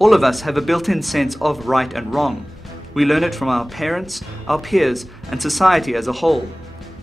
All of us have a built-in sense of right and wrong. We learn it from our parents, our peers, and society as a whole.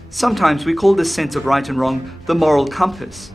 Sometimes we call this sense of right and wrong the moral compass.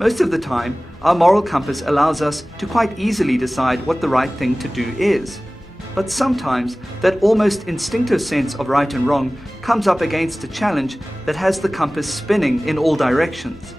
Most of the time, our moral compass allows us to quite easily decide what the right thing to do is. But sometimes that almost instinctive sense of right and wrong comes up against a challenge that has the compass spinning in all directions.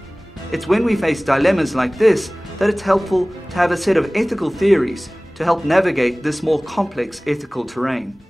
It's when we face dilemmas like this that it's helpful to have a set of ethical theories to help navigate this more complex ethical terrain.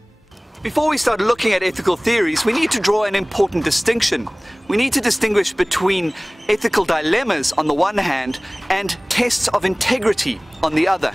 Before we start looking at ethical theories, we need to draw an important distinction. We need to distinguish between ethical dilemmas on the one hand and tests of integrity on the other.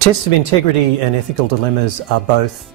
Tests of integrity and ethical dilemmas are both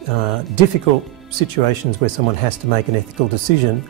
difficult situations where someone has to make an ethical decision,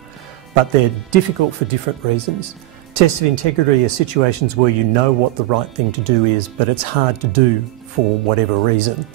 but they're difficult for different reasons. Tests of integrity are situations where you know what the right thing to do is, but it's hard to do for whatever reason.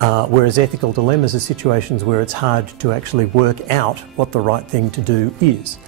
Whereas ethical dilemmas are situations where it's hard to actually work out what the right thing to do is.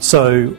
So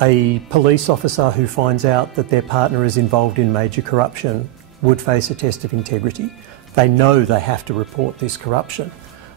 a police officer who finds out that their partner is involved in major corruption would face a test of integrity. They know they have to report this corruption,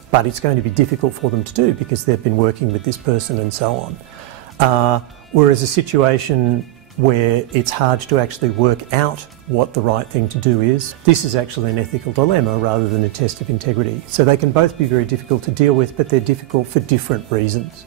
but it's going to be difficult for them to do because they've been working with this person and so on. Whereas a situation where it's hard to actually work out what the right thing to do is, this is actually an ethical dilemma rather than a test of integrity. So they can both be very difficult to deal with, but they're difficult for different reasons.